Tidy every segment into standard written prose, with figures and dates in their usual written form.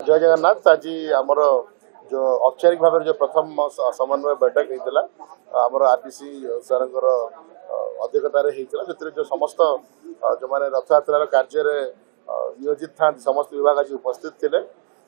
जय जगन्नाथ। आज आमर जो औपचारिक भाव जो प्रथम समन्वय बैठक होता आमर आरडीसी सर अध्यक्षतार होता जो समस्त जो मैंने रथ यात्रा कार्य नियोजित था समस्त विभाग आज उपस्थित थे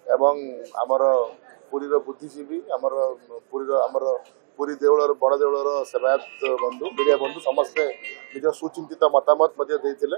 एवं आमर पुरी बुद्धिजीवी आमर पुरी देवल बड़ देवल सेवायत बंधु मीडिया बंधु समस्ते निज सुचिंतित मतामत देते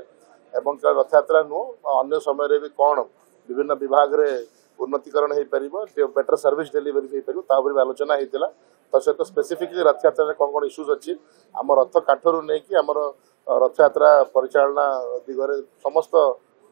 रथ यात्रा नुह अन्य समय भी कौन विभिन्न विभाग रे उन्नतीकरण हो पार बेटर सर्विस डेलीवरी हो पार भी आलोचना होता सहित स्पेसिफिकली रथ यात्रा कौन कौन इश्यूज अच्छी आम रथ काठर नहीं कि आमर रथ यात्रा परिचालना दिगरे समस्त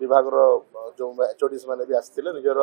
विभाग जो एचओडीस मैंने भी आसते निजर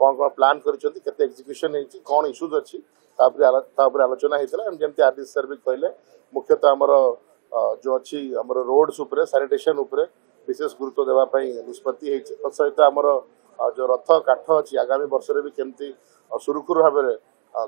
कौन कौन प्लान करते एक्जिक्यूशन होती कौन इश्यूज अच्छी आलोचना होता जमी आरडीसी सर भी कहले मुख्यतः आमर जो अच्छी आमर रोड्स उपरे सैनिटेशन उपरे विशेष गुरुत्व देवाई निष्पत्ति सहित आमर जो रथ काठ अच्छी आगामी वर्ष भी केमती सुरुखुरु भाव में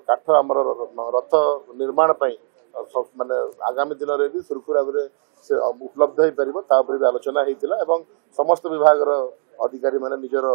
काठ आमर रथ निर्माण माने आगामी दिन में भी सुरुखुरु भाव से उपलब्ध हो पार भी आलोचना होता समस्त विभाग अधिकारी मैंने निजर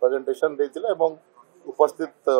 प्रेजेंटेशन देते उपस्थित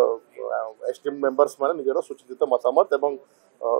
एसटीएम मेंबर्स माने निजर सुचिंतित मतामत एवं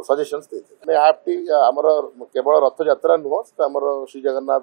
सजेशंस देते ऐपटी आमर केवल रथ यात्रा नुह आमर श्री जगन्नाथ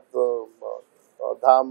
धाम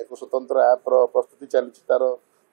एक स्वतंत्र ऐप प्रस्तुति चली तार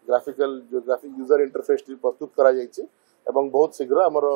ग्राफिकल ग्राफिक यूजर इंटरफेस प्रस्तुत करा जायछि एवं बहुत शीघ्र आमर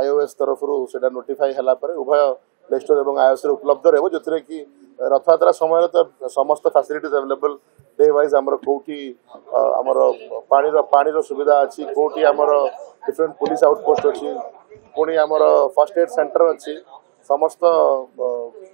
iOS तरफ से नोटिफाई है उभय प्ले स्टोर और iOS उपलब्ध रहो जो कि रथ यात्रा समय तो समस्त फैसिलिटीज अवेलेबल डे वाइज आमर कोठी आमर पानी सुविधा अच्छी कोठी आमर डिफरेंट पुलिस आउटपोस्ट अच्छी पुणी आमर फर्स्ट एड सेंटर अच्छी समस्त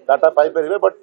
डाटा पाई परिबे बट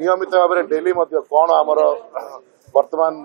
नियमित भाव में डेली कौन आमर वर्तमान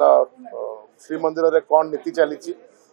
श्रीमंदिर रे कौन नीति चली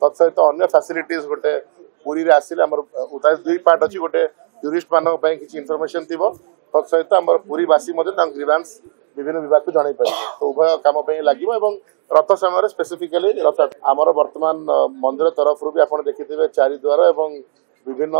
तत्सहित अन्य फैसिलिटीज गोटे पूरी आसिले आमर दुई पार्ट अच्छी गोटे टूरिस्ट मान किसी इनफर्मेशन थी तत्सहित आमर पूरीवासी ग्रीवांस विभिन्न विभाग को जन पारे तो उभय कम लगे रथ समय स्पेसिफिकली रथ आमर वर्तमान मंदिर तरफ भी आप देखिथे चारिद्वार एवं विभिन्न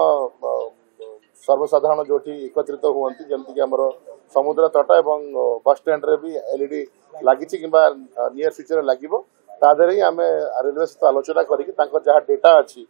सर्वसाधारण जो एकत्रित हुई जमीक आमर समुद्र तट एवं बस स्टैंड रे भी एलईडी लगी कि नियर फ्यूचर लगे तादे ही आम रेलवे सहित आलोचना करें डेटा अच्छी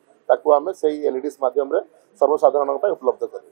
आम से एलईडी माध्यम सर्वसाधारण उपलब्ध करें।